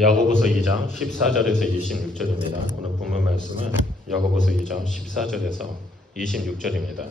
야고보서 2장 14절에서 26절입니다. 오늘 본문 말씀은 야고보서 2장 14절에서 26절입니다.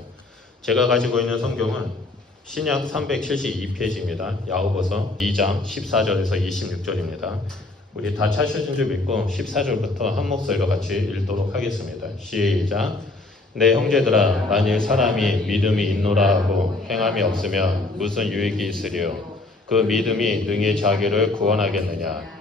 제가 가지고 있는 성경은 신약 372페이지입니다. 야고보서 2장 14절에서 26절입니다. 우리 다 찾으신 줄 믿고 14절부터 한 목소리로 같이 읽도록 하겠습니다. 시작. 내 형제들아, 만일 사람이 믿음이 있노라 하고 행함이 없으면 무슨 유익이 있으리요? 그 믿음이 능히 자기를 구원하겠느냐?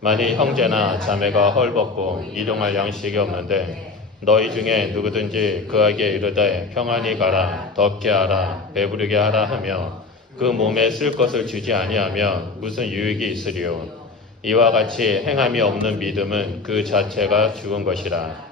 만일 형제나 자매가 헐벗고 일용할 양식이 없는데 너희 중에 누구든지 그에게 이르되 평안히 가라, 덥게 하라, 배부르게 하라 하며 그 몸에 쓸 것을 주지 아니하면 무슨 유익이 있으리요? 이와 같이 행함이 없는 믿음은 그 자체가 죽은 것이라.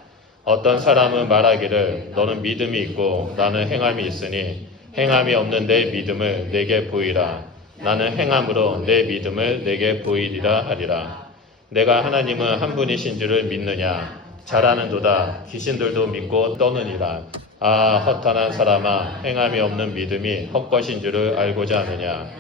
어떤 사람은 말하기를 너는 믿음이 있고 나는 행함이 있으니 행함이 없는 내 믿음을 내게 보이라. 나는 행함으로 내 믿음을 내게 보이리라 하리라. 내가 하나님은 한 분이신 줄을 믿느냐? 잘하는도다. 귀신들도 믿고 떠느니라. 아, 허탄한 사람아, 행함이 없는 믿음이 헛것인 줄을 알고자 하느냐?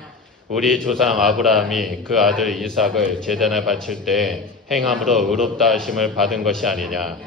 우리 조상 아브라함이 그 아들 이삭을 제단에 바칠 때 행함으로 의롭다 하심을 받은 것이 아니냐?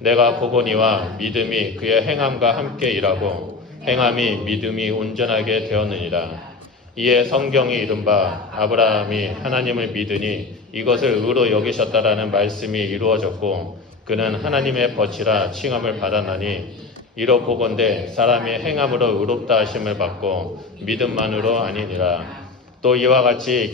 내가 보거니와 믿음이 그의 행함과 함께 일하고 행함이 믿음이 온전하게 되었느니라. 이에 성경이 이른바 아브라함이 하나님을 믿으니 이것을 의로 여기셨다라는 말씀이 이루어졌고 그는 하나님의 벗이라 칭함을 받았나니 이로 보건대 사람이 행함으로 의롭다 하심을 받고 믿음만으로 아니니라. 또 이와 같이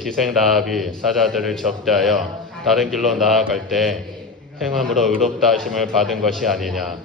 기생 라합이 사자들을 접대하여 다른 길로 나아갈 때 행함으로 의롭다 하심을 받은 것이 아니냐.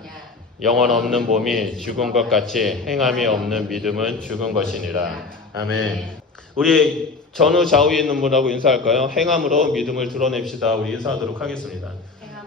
영혼 없는 몸이 죽은 것 같이 행함이 없는 믿음은 죽은 것이니라. 아멘. 우리 전후 좌우에 있는 분하고 인사할까요? 행함으로 믿음을 드러냅시다. 우리 인사하도록 하겠습니다.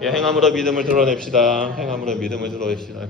행함으로 믿음을 드러냅시다. 행함으로 믿음을 드러냅시다.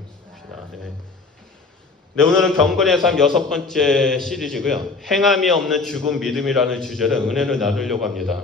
네, 오늘은 경건의 삶 6번째 시리즈고요. 행함이 없는 죽은 믿음이라는 주제로 은혜를 나누려고 합니다.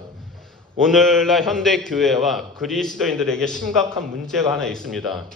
오늘날 현대 교회와 그리스도인들에게 심각한 문제가 하나 있습니다.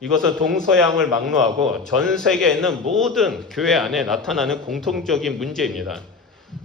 이것은 동서양을 막론하고 전 세계에 있는 모든 교회 안에 나타나는 공통적인 문제입니다.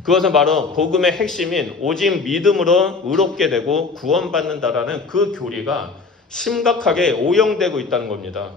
그것은 바로 복음의 핵심인 오직 믿음으로 의롭게 되고 구원받는다라는 그 교리가 심각하게 오용되고 있다는 겁니다.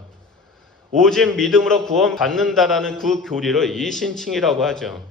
오직 믿음으로 구원받는다라는 그 교리를 이신칭이라고 하죠.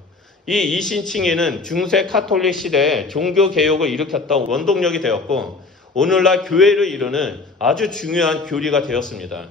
이 이신칭이는 중세 카톨릭 시대에 종교개혁을 일으켰던 원동력이 되었고 오늘날 교회를 이루는 아주 중요한 교리가 되었습니다.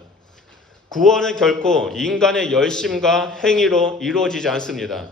구원은 결코 인간의 열심과 행위로 이루어지지 않습니다.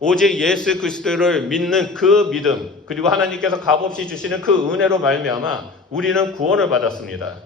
오직 예수 그리스도를 믿는 그 믿음, 그리고 하나님께서 값없이 주시는 그 은혜로 말미암아 우리는 구원을 받았습니다.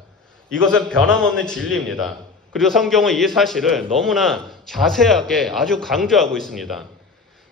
이것은 변함없는 진리입니다. 그리고 성경은 이 사실을 너무나 자세하게 아주 강조하고 있습니다.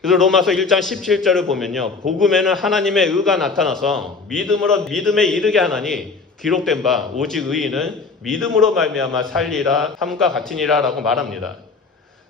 그래서 로마서 1장 17절을 보면요. 복음에는 하나님의 의가 나타나서 믿음으로 믿음에 이르게 하나니 기록된 바 오직 의인은 믿음으로 말미암아 살리라 함과 같으니라 라고 말합니다.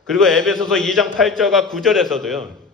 그리고 에베소서 2장 8절과 9절에서도요.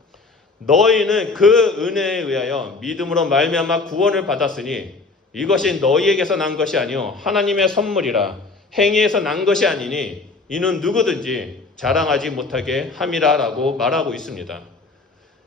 너희는 그 은혜에 의하여 믿음으로 말미암아 구원을 받았으니 이것이 너희에게서 난 것이 아니요 하나님의 선물이라. 행위에서 난 것이 아니니 이는 누구든지 자랑하지 못하게 함이라 라고 말하고 있습니다.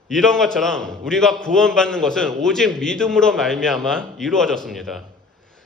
이런 것처럼 우리가 구원받는 것은 오직 믿음으로 말미암아 이루어졌습니다.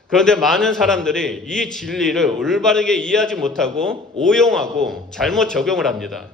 그런데 많은 사람들이 이 진리를 올바르게 이해하지 못하고 오용하고 잘못 적용을 합니다.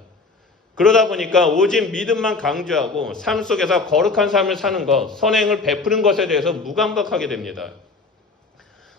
그러다 보니까 오직 믿음만 강조하고 삶 속에서 거룩한 삶을 사는 것, 선행을 베푸는 것에 대해서 무감각하게 됩니다.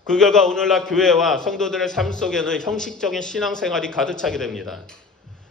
그 결과 오늘날 교회와 성도들의 삶 속에는 형식적인 신앙생활이 가득 차게 됩니다.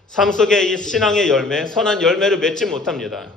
삶 속에 이 신앙의 열매, 선한 열매를 맺지 못합니다.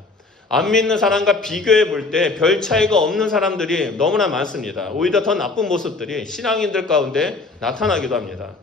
안 믿는 사람과 비교해 볼 때 별 차이가 없는 사람들이 너무나 많습니다. 오히려 더 나쁜 모습들이 신앙인들 가운데 나타나기도 합니다.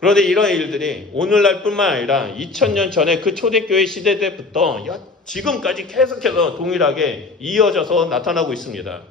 그런데 이런 일들이 오늘날 뿐만 아니라 2000년 전에 그 초대교회 시대 때부터 지금까지 계속해서 동일하게 이어져서 나타나고 있습니다.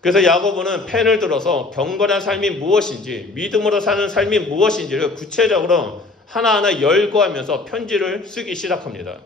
그래서 야고보는 펜을 들어서 경건한 삶이 무엇인지, 믿음으로 사는 삶이 무엇인지를 구체적으로 하나하나 열거하면서 편지를 쓰기 시작합니다.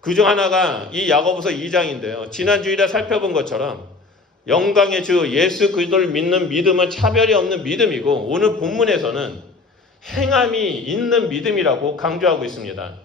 그중 하나가 이 야고보서 2장인데요. 지난 주일에 살펴본 것처럼 영광의 주 예수 그리스도를 믿는 믿음은 차별이 없는 믿음이고 오늘 본문에서는 행함이 있는 믿음이라고 강조하고 있습니다.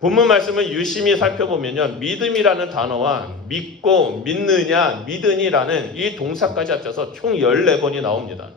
본문 말씀을 유심히 살펴보면요, 믿음이라는 단어와 믿고, 믿느냐, 믿으니라는 이 동사까지 합쳐서 총 14번이 나옵니다.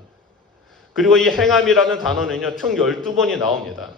그리고 이 행함이라는 단어는요, 총 12번이 나옵니다.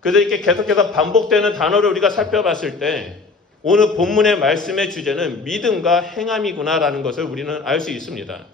그래서 이렇게 계속해서 반복되는 단어를 우리가 살펴봤을 때 오늘 본문의 말씀의 주제는 믿음과 행함이구나라는 것을 우리는 알 수 있습니다.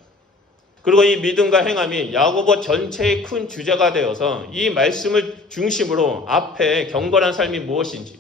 그리고 이 믿음과 행함이 야고보 전체의 큰 주제가 되어서 이 말씀을 중심으로 앞에 경건한 삶이 무엇인지,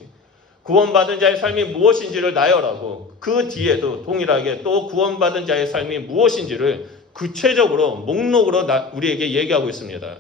구원받은 자의 삶이 무엇인지를 나열하고 그 뒤에도 동일하게 또 구원받은 자의 삶이 무엇인지를 구체적으로 목록으로 우리에게 얘기하고 있습니다.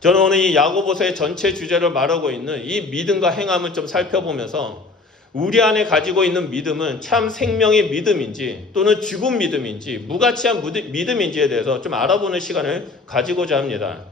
저는 오늘 이 야고보서의 전체 주제를 말하고 있는 이 믿음과 행함을 좀 살펴보면서 우리 안에 가지고 있는 믿음은 참 생명의 믿음인지 또는 죽은 믿음인지 무가치한 믿음인지에 대해서 좀 알아보는 시간을 가지고자 합니다.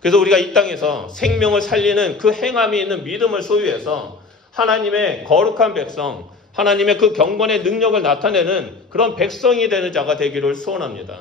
그래서 우리가 이 땅에서 생명을 살리는 그 행함이 있는 믿음을 소유해서 하나님의 거룩한 백성, 하나님의 그 경건의 능력을 나타내는 그런 백성이 되는 자가 되기를 소원합니다.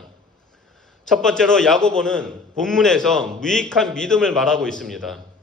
첫 번째로 야고보는 본문에서 무익한 믿음을 말하고 있습니다.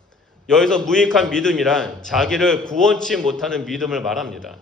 여기서 무익한 믿음이란 자기를 구원치 못하는 믿음을 말합니다.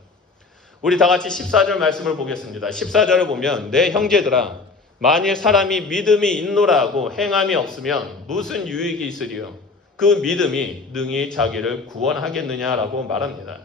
우리 다 같이 14절 말씀을 보겠습니다. 14절을 보면 내 형제들아 만일 사람이 믿음이 있노라 하고 행함이 없으면 무슨 유익이 있으리요? 그 믿음이 능히 자기를 구원하겠느냐라고 말합니다.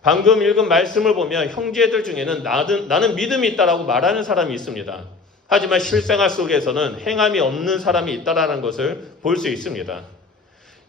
방금 읽은 말씀을 보면 형제들 중에는 나는 믿음이 있다라고 말하는 사람이 있습니다. 하지만 실생활 속에서는 행함이 없는 사람이 있다라는 것을 볼 수 있습니다.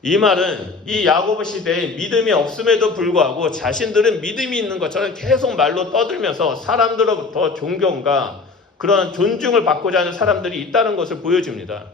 이 말은 이 야고보 시대에 믿음이 없음에도 불구하고 자신들은 믿음이 있는 것처럼 계속 말로 떠들면서 사람들로부터 존경과 그런 존중을 받고자 하는 사람들이 있다는 것을 보여줍니다.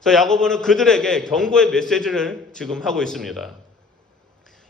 그래서 야고보는 그들에게 경고의 메시지를 지금 하고 있습니다.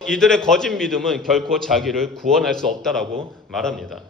이들의 거짓 믿음은 결코 자기를 구원할 수 없다라고 말합니다.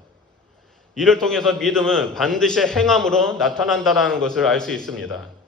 이를 통해서 믿음은 반드시 행함으로 나타난다는 것을 알 수 있습니다.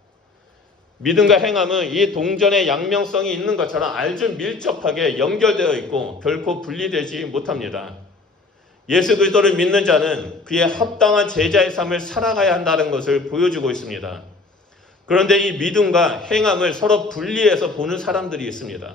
믿음과 행함은 이 동전의 양면성이 있는 것처럼 아주 밀접하게 연결되어 있고 결코 분리되지 못합니다. 예수 그리스도를 믿는 자는 그의 합당한 제자의 삶을 살아가야 한다는 것을 보여주고 있습니다. 그런데 이 믿음과 행함을 서로 분리해서 보는 사람들이 있습니다.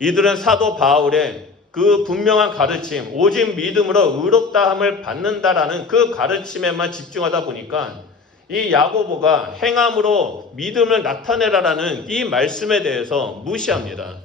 이들은 사도 바울의 그 분명한 가르침, 오직 믿음으로 의롭다함을 받는다라는 그 가르침에만 집중하다 보니까 이 야고보가 행함으로 믿음을 나타내라라는 이 말씀에 대해서 무시합니다.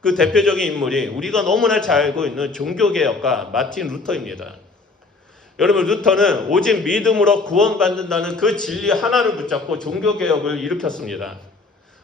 그 대표적인 인물이 우리가 너무나 잘 알고 있는 종교개혁가 마틴 루터입니다. 여러분, 루터는 오직 믿음으로 구원받는다는 그 진리 하나를 붙잡고 종교개혁을 일으켰습니다.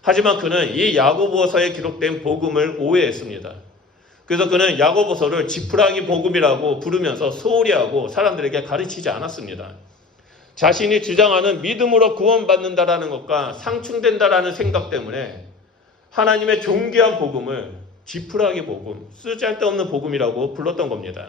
하지만 그는 이 야고보서에 기록된 복음을 오해했습니다. 그래서 그는 야고보서를 지푸라기 복음이라고 부르면서 소홀히 하고 사람들에게 가르치지 않았습니다. 자신이 주장하는 믿음으로 구원받는다라는 것과 상충된다라는 생각 때문에 하나님의 존귀한 복음을 지푸라기 복음, 쓰잘데없는 복음이라고 불렀던 겁니다.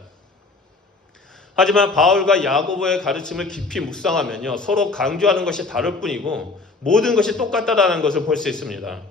하지만 바울과 야고보의 가르침을 깊이 묵상하면요, 서로 강조하는 것이 다를 뿐이고 모든 것이 똑같다라는 것을 볼 수 있습니다.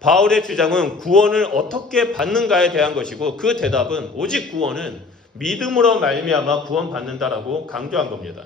바울의 주장은 구원을 어떻게 받는가에 대한 것이고 그 대답은 오직 구원은 믿음으로 말미암아 구원받는다라고 강조한 겁니다.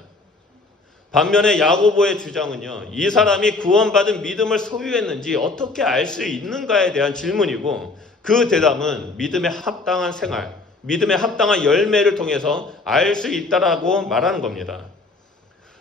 반면에 야고보의 주장은요, 이 사람이 구원받은 믿음을 소유했는지 어떻게 알 수 있는가에 대한 질문이고 그 대답은 믿음에 합당한 생활, 믿음에 합당한 열매를 통해서 알 수 있다라고 말하는 겁니다.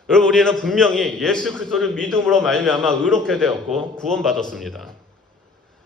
여러분, 우리는 분명히 예수 그리스도를 믿음으로 말미암아 의롭게 되었고 구원받았습니다.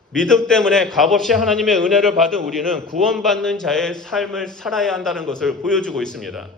믿음 때문에 값없이 하나님의 은혜를 받은 우리는 구원받는 자의 삶을 살아야 한다는 것을 보여주고 있습니다.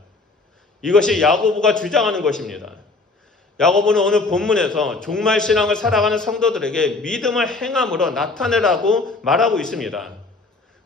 이것이 야고보가 주장하는 것입니다. 야고보는 오늘 본문에서 종말 신앙을 살아가는 성도들에게 믿음을 행함으로 나타내라고 말하고 있습니다.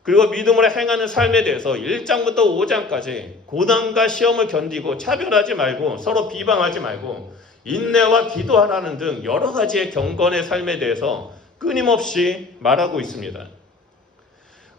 그리고 믿음으로 행하는 삶에 대해서 1장부터 5장까지 고난과 시험을 견디고 차별하지 말고 서로 비방하지 말고 인내와 기도하라는 등 여러 가지의 경건의 삶에 대해서 끊임없이 말하고 있습니다.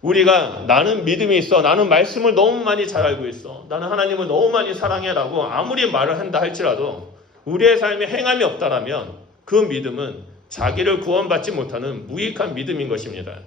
우리가 나는 믿음이 있어, 나는 말씀을 너무 많이 잘 알고 있어, 나는 하나님을 너무 많이 사랑해라고 아무리 말을 한다 할지라도 우리의 삶에 행함이 없다라면 그 믿음은 자기를 구원받지 못하는 무익한 믿음인 것입니다.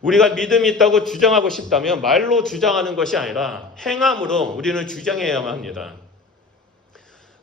우리가 믿음이 있다고 주장하고 싶다면 말로 주장하는 것이 아니라 행함으로 우리는 주장해야만 합니다.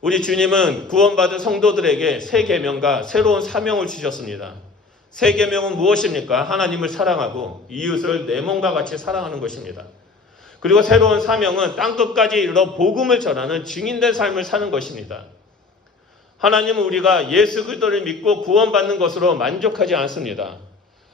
우리 주님은 구원받은 성도들에게 새 계명과 새로운 사명을 주셨습니다. 세 계명은 무엇입니까? 하나님을 사랑하고 이웃을 내 몸과 같이 사랑하는 것입니다. 그리고 새로운 사명은 땅끝까지 이르러 복음을 전하는 증인된 삶을 사는 것입니다. 하나님은 우리가 예수 그리스도를 믿고 구원받는 것으로 만족하지 않습니다.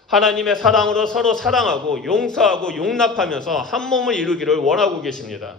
하나님의 사랑으로 서로 사랑하고 용서하고 용납하면서 한 몸을 이루기를 원하고 계십니다.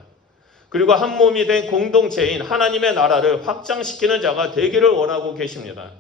그리고 한 몸이 된 공동체인 하나님의 나라를 확장시키는 자가 되기를 원하고 계십니다.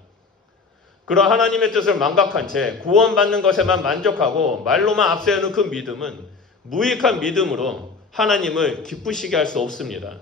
그러한 하나님의 뜻을 망각한 채 구원받는 것에만 만족하고 말로만 앞세우는 그 믿음은 무익한 믿음으로 하나님을 기쁘시게 할 수 없습니다.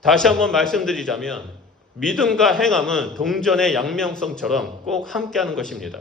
다시 한번 말씀드리자면 믿음과 행함은 동전의 양면성처럼 꼭 함께하는 것입니다.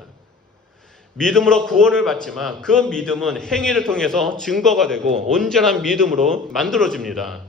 믿음으로 구원을 받지만 그 믿음은 행위를 통해서 증거가 되고 온전한 믿음으로 만들어집니다.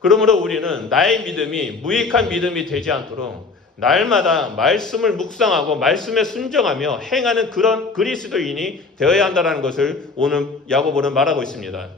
그러므로 우리는 나의 믿음이 무익한 믿음이 되지 않도록 날마다 말씀을 묵상하고 말씀에 순종하며 행하는 그런 그리스도인이 되어야 한다는 것을 오늘 야고보는 말하고 있습니다.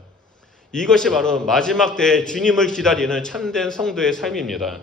이것이 바로 마지막 때에 주님을 기다리는 참된 성도의 삶입니다.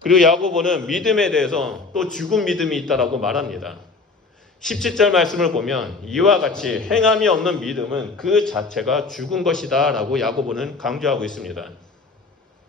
그리고 야고보는 믿음에 대해서 또 죽은 믿음이 있다라고 말합니다. 17절 말씀을 보면 이와 같이 행함이 없는 믿음은 그 자체가 죽은 것이다 라고 야고보는 강조하고 있습니다.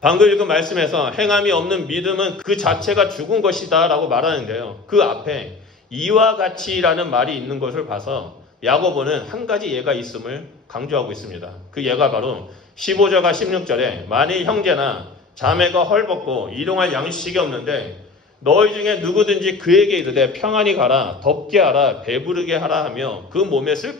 방금 읽은 말씀에서 행함이 없는 믿음은 그 자체가 죽은 것이다 라고 말하는데요. 그 앞에 이와 같이라는 말이 있는 것을 봐서 야고보는 한 가지 예가 있음을 강조하고 있습니다. 그 예가 바로 15절과 16절에 만일 형제나 자매가 헐벗고 일용할 양식이 없는데 너희 중에 누구든지 그에게 이르되 평안히 가라 덥게 하라 배부르게 하라 하며 그 몸에 쓸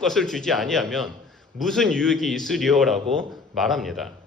것을 주지 아니하면 무슨 유익이 있으리오라고 말합니다.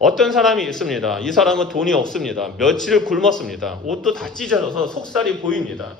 어떤 사람이 있습니다. 이 사람은 돈이 없습니다. 며칠을 굶었습니다. 옷도 다 찢어져서 속살이 보입니다.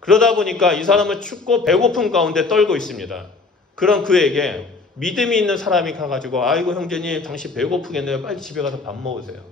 그러다 보니까 이 사람은 춥고 배고픈 가운데 떨고 있습니다. 그런 그에게 믿음이 있는 사람이 가가지고 아이고 형제님 당신 배고프겠네요. 빨리 집에 가서 밥 먹으세요.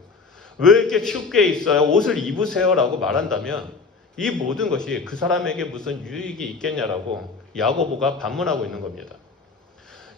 왜 이렇게 춥게 있어요? 옷을 입으세요 라고 말한다면 이 모든 것이 그 사람에게 무슨 유익이 있겠냐라고 야고보가 반문하고 있는 겁니다.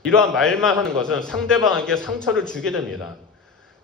이러한 말만 하는 것은 상대방에게 상처를 주게 됩니다.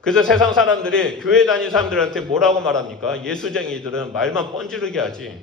그래서 세상 사람들이 교회 다니는 사람들한테 뭐라고 말합니까? 예수쟁이들은 말만 뻔지르게 하지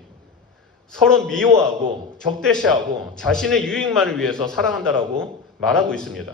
서로 미워하고 적대시하고 자신의 유익만을 위해서 사랑한다라고 말하고 있습니다.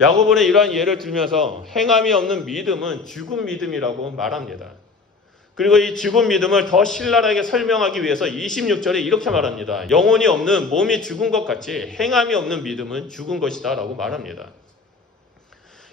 야고보는 이러한 예를 들면서 행함이 없는 믿음은 죽은 믿음이라고 말합니다. 그리고 이 죽은 믿음을 더 신랄하게 설명하기 위해서 26절에 이렇게 말합니다. 영혼이 없는 몸이 죽은 것 같이 행함이 없는 믿음은 죽은 것이다 라고 말합니다.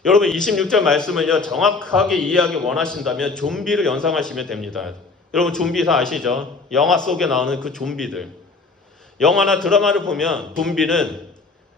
여러분 26절 말씀을요 정확하게 이해하기 원하신다면 좀비를 연상하시면 됩니다. 여러분 좀비 다 아시죠? 영화 속에 나오는 그 좀비들. 영화나 드라마를 보면 좀비는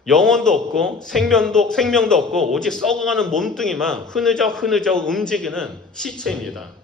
영혼도 없고 생명도 없고 오직 썩어가는 몸뚱이만 흐느적 움직이는 시체입니다.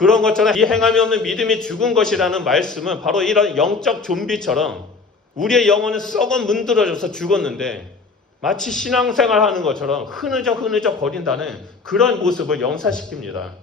그런 것처럼 이 행함이 없는 믿음이 죽은 것이라는 말씀은 바로 이런 영적 좀비처럼 우리의 영혼은 썩어 문드러져서 죽었는데 마치 신앙생활하는 것처럼 흐느적 거린다는 그런 모습을 연사시킵니다.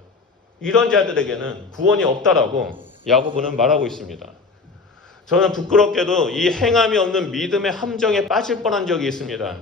이런 자들에게는 구원이 없다라고 야고보는 말하고 있습니다. 저는 부끄럽게도 이 행함이 없는 믿음의 함정에 빠질 뻔한 적이 있습니다.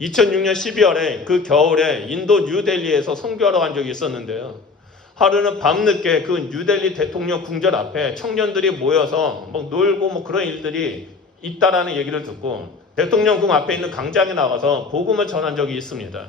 2006년 12월에 그 겨울에 인도 뉴델리에서 선교하러 간 적이 있었는데요. 하루는 밤늦게 그 뉴델리 대통령 궁전 앞에 청년들이 모여서 놀고 그런 일들이 있다라는 얘기를 듣고 대통령궁 앞에 있는 광장에 나가서 복음을 전한 적이 있습니다.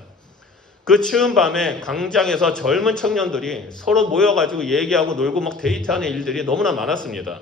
그 추운 밤에 광장에서 젊은 청년들이 서로 모여가지고 얘기하고 놀고 데이트하는 일들이 너무나 많았습니다.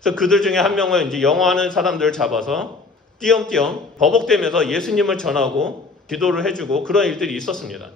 그래서 그들 중에 한 명은 이제 영어하는 사람들을 잡아서 띄엄띄엄 버벅대면서 예수님을 전하고 기도를 해주고 그런 일들이 있었습니다.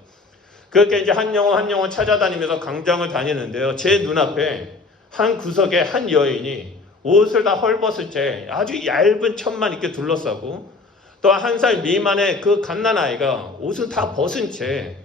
그렇게 이제 한 영혼 찾아다니면서 광장을 다니는데요. 제 눈앞에 한 구석에 한 여인이 옷을 다 헐벗은 채 아주 얇은 천만 이렇게 둘러싸고 또 1살 미만의 그 갓난아이가 옷을 다 벗은 채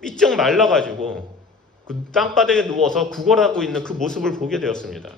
삐쩍 말라가지고 그 땅바닥에 누워서 구걸하고 있는 그 모습을 보게 되었습니다.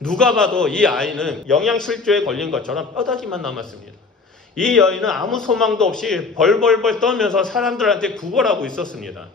누가 봐도 이 아이는 영양실조에 걸린 것처럼 뼈다귀만 남았습니다. 이 여인은 아무 소망도 없이 벌벌벌 떨면서 사람들한테 구걸하고 있었습니다.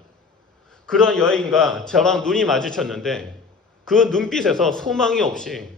그런 여인과 저랑 눈이 마주쳤는데 그 눈빛에서 소망이 없이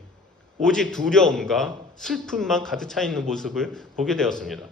오직 두려움과 슬픔만 가득 차 있는 모습을 보게 되었습니다.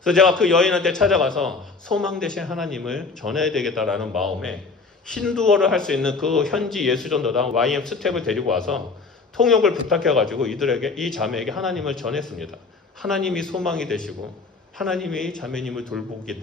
그래서 제가 그 여인한테 찾아가서 소망 대신 하나님을 전해야 되겠다라는 마음에 힌두어를 할 수 있는 그 현지 예수전도당 YM 스텝을 데리고 와서 통역을 부탁해가지고 이들에게, 이 자매에게 하나님을 전했습니다. 하나님이 소망이 되시고 하나님이 자매님을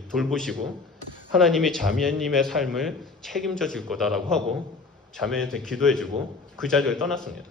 돌보시고 하나님이 자매님의 삶을 책임져 줄 거다라고 하고 자매한테 기도해주고 그 자리를 떠났습니다.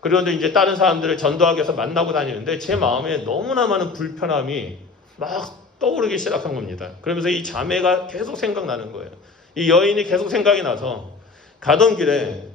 그런데 이제 다른 사람들을 전도하기 위해서 만나고 다니는데 제 마음에 너무나 많은 불편함이 막 떠오르기 시작한 겁니다. 그러면서 이 자매가 계속 생각나는 거예요. 이 여인이 계속 생각이 나서 가던 길에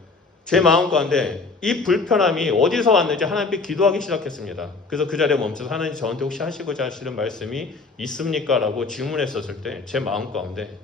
제 마음 가운데 이 불편함이 어디서 왔는지 하나님께 기도하기 시작했습니다. 그래서 그 자리에 멈춰서 하나님 저한테 혹시 하시고자 하시는 말씀이 있습니까? 라고 질문했었을 때 제 마음 가운데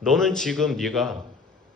너는 지금 네가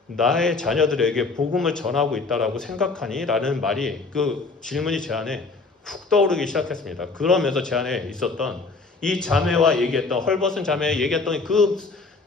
나의 자녀들에게 복음을 전하고 있다라고 생각하니? 라는 말이, 그 질문이 제 안에 훅 떠오르기 시작했습니다. 그러면서 제 안에 있었던 이 자매와 얘기했던, 헐벗은 자매와 얘기했던 그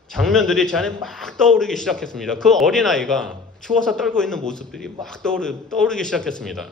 장면들이 제 안에 막 떠오르기 시작했습니다. 그 어린아이가 추워서 떨고 있는 모습들이 막 떠오르기 시작했습니다.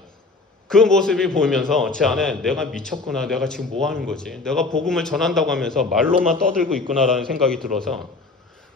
그 모습이 보이면서 제 안에 내가 미쳤구나, 내가 지금 뭐 하는 거지, 내가 복음을 전한다고 하면서 말로만 떠들고 있구나라는 생각이 들어서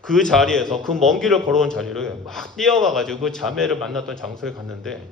그 자리에서, 그 먼 길을 걸어온 자리를 막 뛰어가가지고 그 자매를 만났던 장소에 갔는데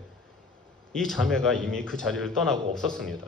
이 자매가 이미 그 자리를 떠나고 없었습니다.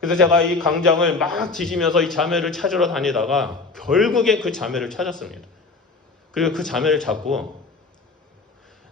그래서 제가 이 광장을 막 뒤지면서 이 자매를 찾으러 다니다가 결국에 그 자매를 찾았습니다. 그리고 그 자매를 잡고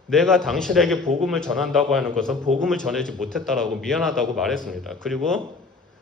내가 당신에게 복음을 전한다고 하는 것은 복음을 전하지 못했다라고 미안하다고 말했습니다. 그리고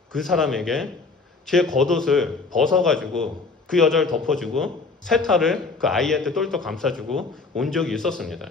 그 사람에게 제 겉옷을 벗어가지고 그 여자를 덮어주고 세타를 그 아이한테 똘똘 감싸주고 온 적이 있었습니다.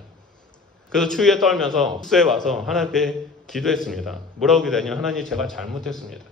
그래서 추위에 떨면서 숙소에 와서 하나님께 기도했습니다. 뭐라고 기도했냐면, 하나님 제가 잘못했습니다.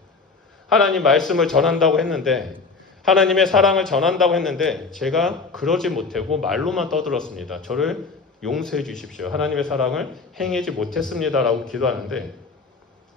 하나님 말씀을 전한다고 했는데, 하나님의 사랑을 전한다고 했는데 제가 그러지 못하고 말로만 떠들었습니다. 저를 용서해 주십시오. 하나님의 사랑을 행하지 못했습니다라고 기도하는데,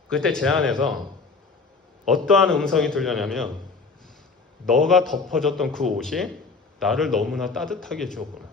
그때 제 안에서 어떠한 음성이 들려냐면, 너가 덮어줬던 그 옷이 나를 너무나 따뜻하게 해주었구나,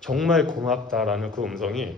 정말 고맙다라는 그 음성이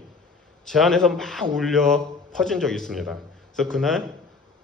제 안에서 막 울려 퍼진 적이 있습니다. 그래서 그날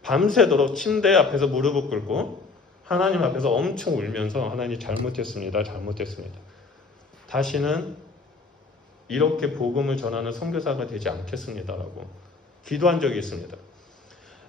밤새도록 침대 앞에서 무릎을 꿇고 하나님 앞에서 엄청 울면서 하나님 잘못했습니다. 다시는 이렇게 복음을 전하는 선교사가 되지 않겠습니다라고 기도한 적이 있습니다.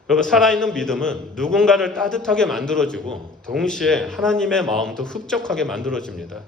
여러분, 살아있는 믿음은 누군가를 따뜻하게 만들어주고 동시에 하나님의 마음도 흡족하게 만들어줍니다.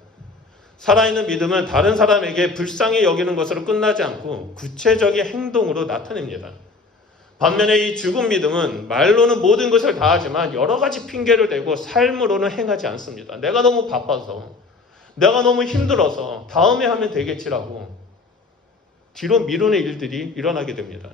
살아있는 믿음은 다른 사람에게 불쌍히 여기는 것으로 끝나지 않고 구체적인 행동으로 나타냅니다. 반면에 이 죽은 믿음은 말로는 모든 것을 다 하지만 여러 가지 핑계를 대고 삶으로는 행하지 않습니다. 내가 너무 바빠서, 내가 너무 힘들어서 다음에 하면 되겠지라고 뒤로 미루는 일들이 일어나게 됩니다.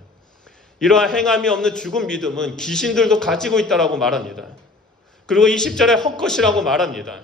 이러한 행함이 없는 죽은 믿음은 귀신들도 가지고 있다라고 말합니다. 그리고 20절에 헛것이라고 말합니다.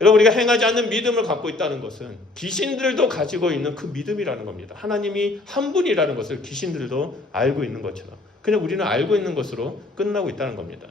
여러분, 우리가 행하지 않는 믿음을 갖고 있다는 것은 귀신들도 가지고 있는 그 믿음이라는 겁니다. 하나님이 한 분이라는 것을 귀신들도 알고 있는 것처럼 그냥 우리는 알고 있는 것으로 끝나고 있다는 겁니다.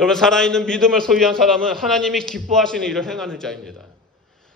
여러분, 살아있는 믿음을 소유한 사람은 하나님이 기뻐하시는 일을 행하는 자입니다.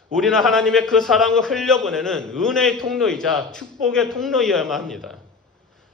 우리는 하나님의 그 사랑을 흘려보내는 은혜의 통로이자 축복의 통로이어야만 합니다.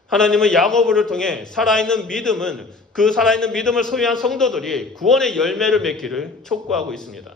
하나님은 야고보를 통해 살아있는 믿음은, 그 살아있는 믿음을 소유한 성도들이 구원의 열매를 맺기를 촉구하고 있습니다.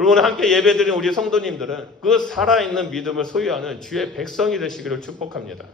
여러분, 함께 예배드린 우리 성도님들은 그 살아있는 믿음을 소유하는 주의 백성이 되시기를 축복합니다.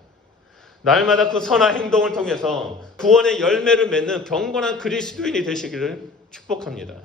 날마다 그 선한 행동을 통해서 구원의 열매를 맺는 경건한 그리스도인이 되시기를 축복합니다.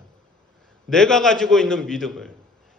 내가 가지고 있는 믿음을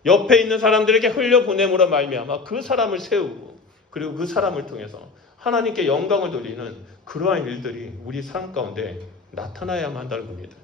옆에 있는 사람들에게 흘려보냄으로 말미암아 그 사람을 세우고, 그리고 그 사람을 통해서 하나님께 영광을 돌리는 그러한 일들이 우리 삶 가운데 나타나야만 한다는 겁니다.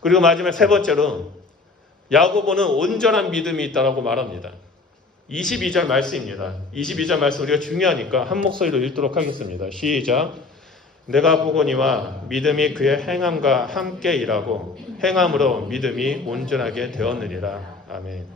그리고 마지막 세 번째로 야고보는 온전한 믿음이 있다고 말합니다. 22절 말씀입니다. 22절 말씀 우리가 중요하니까 한 목소리로 읽도록 하겠습니다. 시작. 내가 보거니와 믿음이 그의 행함과 함께 일하고 행함으로 믿음이 온전하게 되었느니라. 아멘.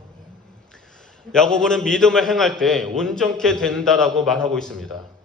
야고보는 믿음을 행할 때 온전케 된다라고 말하고 있습니다.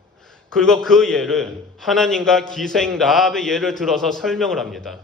그리고 그 예를 하나님과 기생 라합의 예를 들어서 설명을 합니다.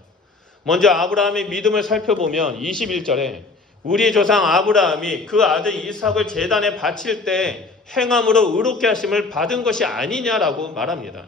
먼저 아브라함의 믿음을 살펴보면 21절에 우리 조상 아브라함이 그 아들 이삭을 제단에 바칠 때 행함으로 의롭게 하심을 받은 것이 아니냐라고 말합니다.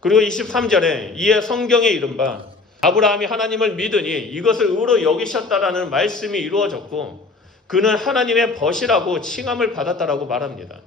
그리고 23절에 이에 성경에 이른바 아브라함이 하나님을 믿으니 이것을 의로 여기셨다라는 말씀이 이루어졌고, 그는 하나님의 벗이라고 칭함을 받았다라고 말합니다.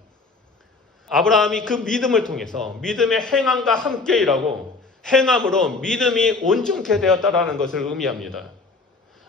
아브라함이 그 믿음을 통해서 믿음의 행함과 함께 일하고 행함으로 믿음이 온전케 되었다라는 것을 의미합니다.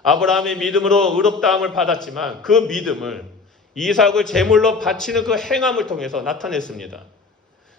아브라함의 믿음으로 의롭다함을 받았지만 그 믿음을 이삭을 제물로 바치는 그 행함을 통해서 나타냈습니다.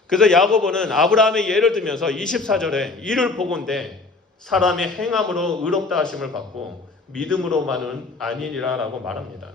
그래서 야고보는 아브라함의 예를 들면서 24절에 이를 보건대 사람의 행함으로 의롭다 하심을 받고 믿음으로만은 아니니라 라고 말합니다.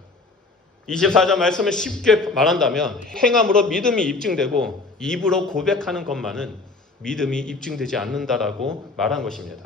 24절 말씀을 쉽게 말한다면 행함으로 믿음이 입증되고 입으로 고백하는 것만은 믿음이 입증되지 않는다라고 말한 것입니다.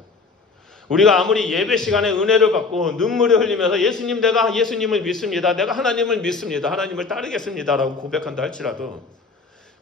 우리가 아무리 예배 시간에 은혜를 받고 눈물을 흘리면서 예수님, 내가 예수님을 믿습니다. 내가 하나님을 믿습니다. 하나님을 따르겠습니다. 라고 고백한다 할지라도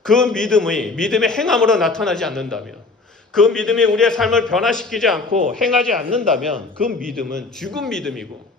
그 믿음의 행함으로 나타나지 않는다면, 그 믿음이 우리의 삶을 변화시키지 않고 행하지 않는다면 그 믿음은 죽은 믿음이고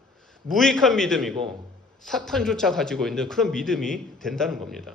무익한 믿음이고 사탄조차 가지고 있는 그런 믿음이 된다는 겁니다.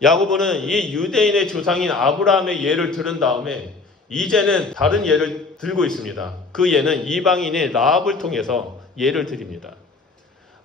야고보는 이 유대인의 조상인 아브라함의 예를 들은 다음에 이제는 다른 예를 들고 있습니다. 그 예는 이방인의 라합을 통해서 예를 드립니다.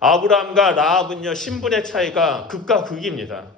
아브라함과 라합은요, 신분의 차이가 극과 극입니다.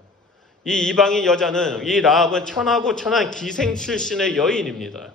이 이방인 여자는, 이 라합은 천하고 천한 기생 출신의 여인입니다.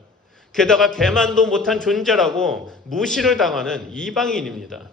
게다가 개만도 못한 존재라고 무시를 당하는 이방인입니다.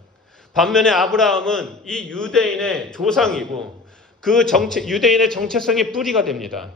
반면에 아브라함은 이 유대인의 조상이고 그 유대인의 정체성의 뿌리가 됩니다.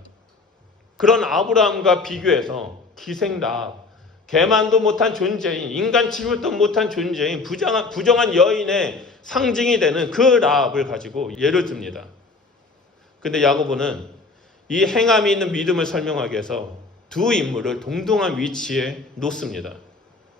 그런 아브라함과 비교해서 기생 라합, 개만도 못한 존재인, 인간 취급도 못한 존재인 부정한 여인의 상징이 되는 그 라합을 가지고 예를 듭니다. 근데 야고보는 이 행함이 있는 믿음을 설명하기 위해서 두 인물을 동등한 위치에 놓습니다.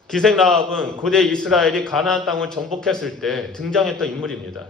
기생 라합은 고대 이스라엘이 가나안 땅을 정복했을 때 등장했던 인물입니다.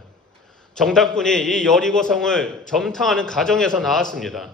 정탐꾼이 이 여리고성을 점탕하는 가정에서 나왔습니다.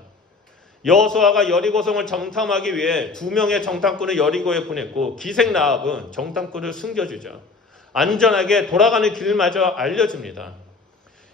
여호수아가 여리고성을 정탐하기 위해 2명의 정탐꾼을 여리고에 보냈고 기생 라합은 정탐꾼을 숨겨주죠. 안전하게 돌아가는 길마저 알려줍니다.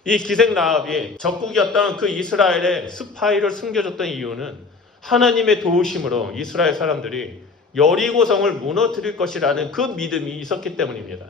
이 기생 라합이 적국이었던 그 이스라엘의 스파이를 숨겨줬던 이유는 하나님의 도우심으로 이스라엘 사람들이 여리고성을 무너뜨릴 것이라는 그 믿음이 있었기 때문입니다.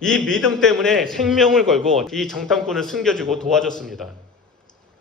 이 믿음 때문에 생명을 걸고 이 정탐꾼을 숨겨주고 도와줬습니다.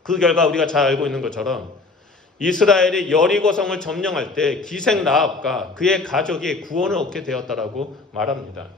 그 결과 우리가 잘 알고 있는 것처럼 이스라엘이 여리고성을 점령할 때 기생 라합과 그의 가족이 구원을 얻게 되었다라고 말합니다.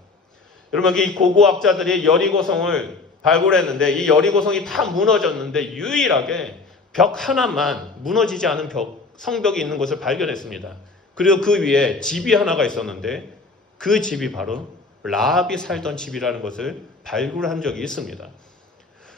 여러분, 이 고고학자들이 여리고성을 발굴했는데 이 여리고성이 다 무너졌는데 유일하게 벽 하나만 무너지지 않은 성벽이 있는 것을 발견했습니다. 그리고 그 위에 집이 하나가 있었는데 그 집이 바로 라합이 살던 집이라는 것을 발굴한 적이 있습니다.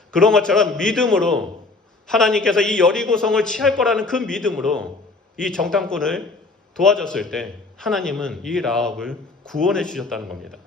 그런 것처럼 믿음으로 하나님께서 이 여리고성을 취할 거라는 그 믿음으로 이 정탐꾼을 도와줬을 때 하나님은 이 라합을 구원해 주셨다는 겁니다.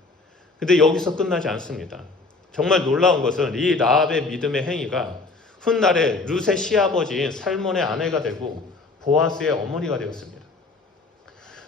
근데 여기서 끝나지 않습니다. 정말 놀라운 것은 이 라합의 믿음의 행위가 훗날에 룻의 시아버지인 살몬의 아내가 되고 보아스의 어머니가 되었습니다.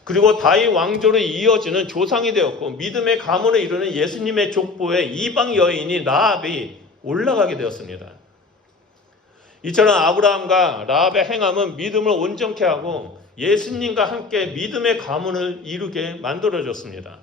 그리고 다윗 왕조로 이어지는 조상이 되었고 믿음의 가문을 이루는 예수님의 족보에 이방 여인이 라합이 올라가게 되었습니다. 이처럼 아브라함과 라합의 행함은 믿음을 온전케 하고 예수님과 함께 믿음의 가문을 이루게 만들어졌습니다.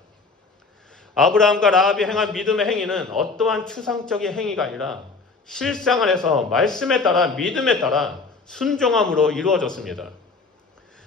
아브라함과 라합이 행한 믿음의 행위는 어떠한 추상적인 행위가 아니라 실생 안에서 말씀에 따라 믿음에 따라 순종함으로 이루어졌습니다.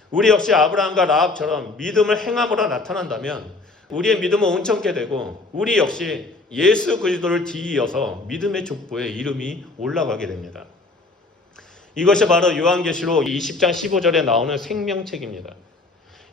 우리 역시 아브라함과 라합처럼 믿음을 행함으로 나타난다면 우리의 믿음은 온전케 되고 우리 역시 예수 그리스도를 뒤이어서 믿음의 족보에 이름이 올라가게 됩니다. 이것이 바로 요한계시록 20장 15절에 나오는 생명책입니다.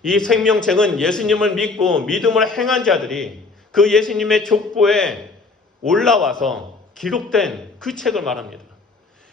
이 생명책은 예수님을 믿고 믿음을 행한 자들이 그 예수님의 족보에 올라와서 기록된 그 책을 말합니다.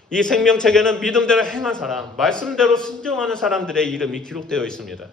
이 생명책에는 믿음대로 행한 사람, 말씀대로 순종하는 사람들의 이름이 기록되어 있습니다.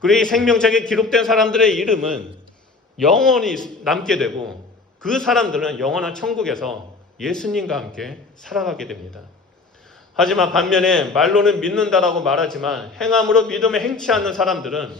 그리고 이 생명책에 기록된 사람들의 이름은 영원히 남게 되고 그 사람들은 영원한 천국에서 예수님과 함께 살아가게 됩니다. 하지만 반면에 말로는 믿는다라고 말하지만 행함으로 믿음을 행치 않는 사람들은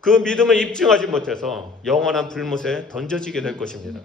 그 믿음을 입증하지 못해서 영원한 불못에 던져지게 될 것입니다.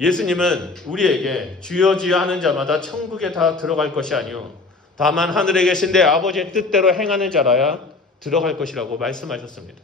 예수님은 우리에게 주여 주여 하는 자마다 천국에 다 들어갈 것이 아니요 다만 하늘에 계신 내 아버지의 뜻대로 행하는 자라야 들어갈 것이라고 말씀하셨습니다.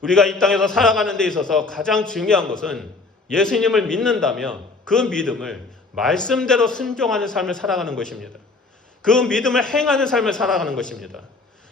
우리가 이 땅에서 살아가는 데 있어서 가장 중요한 것은 예수님을 믿는다면 그 믿음을 말씀대로 순종하는 삶을 살아가는 것입니다. 그 믿음을 행하는 삶을 살아가는 것입니다.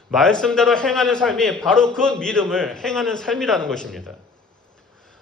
말씀대로 행하는 삶이 바로 그 믿음을 행하는 삶이라는 것입니다.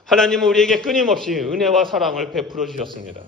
하나님은 우리에게 끊임없이 은혜와 사랑을 베풀어 주셨습니다.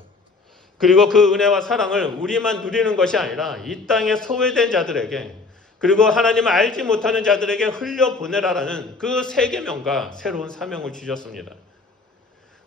그리고 그 은혜와 사랑을 우리만 누리는 것이 아니라 이 땅에 소외된 자들에게, 그리고 하나님을 알지 못하는 자들에게 흘려보내라라는 그 세 계명과 새로운 사명을 주셨습니다.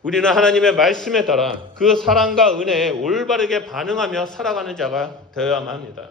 우리는 하나님의 말씀에 따라 그 사랑과 은혜에 올바르게 반응하며 살아가는 자가 되어야만 합니다.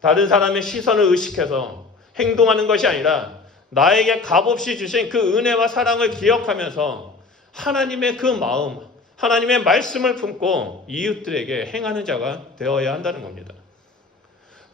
다른 사람의 시선을 의식해서 행동하는 것이 아니라 나에게 값없이 주신 그 은혜와 사랑을 기억하면서 하나님의 그 마음, 하나님의 말씀을 품고 이웃들에게 행하는 자가 되어야 한다는 겁니다.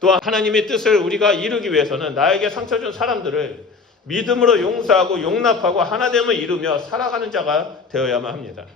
또한 하나님의 뜻을 우리가 이루기 위해서는 나에게 상처 준 사람들을 믿음으로 용서하고 용납하고 하나됨을 이루며 살아가는 자가 되어야만 합니다.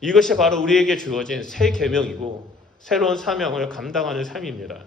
이것이 바로 우리에게 주어진 새 계명이고 새로운 사명을 감당하는 삶입니다.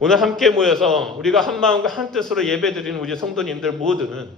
오늘 함께 모여서 우리가 한 마음과 한 뜻으로 예배드리는 우리 성도님들 모두는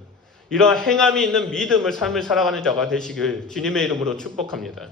이러한 행함이 있는 믿음을 삶을 살아가는 자가 되시길 주님의 이름으로 축복합니다.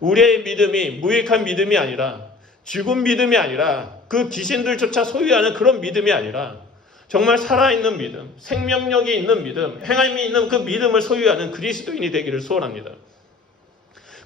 우리의 믿음이 무익한 믿음이 아니라, 죽은 믿음이 아니라, 그 귀신들조차 소유하는 그런 믿음이 아니라 정말 살아있는 믿음, 생명력이 있는 믿음, 행함이 있는 그 믿음을 소유하는 그리스도인이 되기를 소원합니다.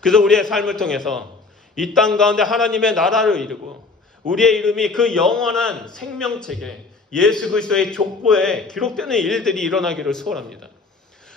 그래서 우리의 삶을 통해서 이 땅 가운데 하나님의 나라를 이루고 우리의 이름이 그 영원한 생명책에 예수 그리스도의 족보에 기록되는 일들이 일어나기를 소원합니다.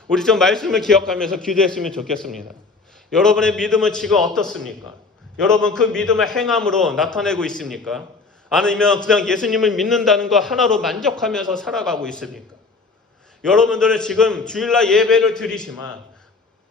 우리 좀 말씀을 기억하면서 기도했으면 좋겠습니다. 여러분의 믿음은 지금 어떻습니까? 여러분 그 믿음을 행함으로 나타내고 있습니까? 아니면 그냥 예수님을 믿는다는 것 하나로 만족하면서 살아가고 있습니까? 여러분들은 지금 주일날 예배를 드리지만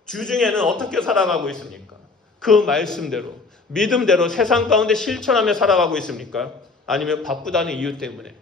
주중에는 어떻게 살아가고 있습니까? 그 말씀대로, 믿음대로 세상 가운데 실천하며 살아가고 있습니까? 아니면 바쁘다는 이유 때문에,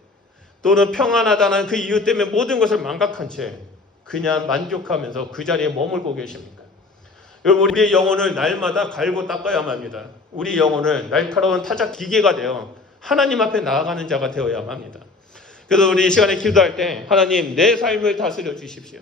또는 평안하다는 그 이유 때문에 모든 것을 망각한 채 그냥 만족하면서 그 자리에 머물고 계십니까? 여러분, 우리의 영혼을 날마다 갈고 닦아야만 합니다. 우리 영혼을 날카로운 타작 기계가 되어 하나님 앞에 나아가는 자가 되어야만 합니다. 그래서 우리 이 시간에 기도할 때 하나님 내 삶을 다스려 주십시오.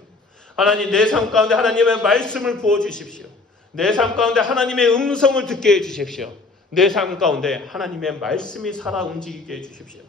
하나님 내 삶 가운데 하나님의 말씀을 부어주십시오. 내 삶 가운데 하나님의 음성을 듣게 해주십시오. 내 삶 가운데 하나님의 말씀이 살아 움직이게 해주십시오.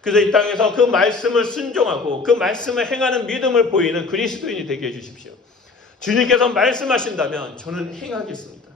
그래서 이 땅에서 그 말씀을 순종하고 그 말씀을 행하는 믿음을 보이는 그리스도인이 되게 해주십시오. 주님께서 말씀하신다면 저는 행하겠습니다.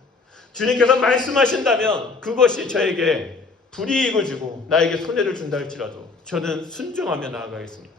주님께서 말씀하신다면 그것이 저에게 불이익을 주고 나에게 손해를 준다 할지라도 저는 순종하며 나아가겠습니다.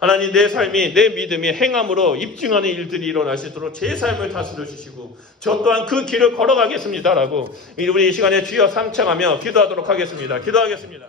하나님 내 삶이, 내 믿음이 행함으로 입증하는 일들이 일어나시도록 제 삶을 다스려 주시고 저 또한 그 길을 걸어가겠습니다라고 우리 이 시간에 주여 삼창하며 기도하도록 하겠습니다. 기도하겠습니다.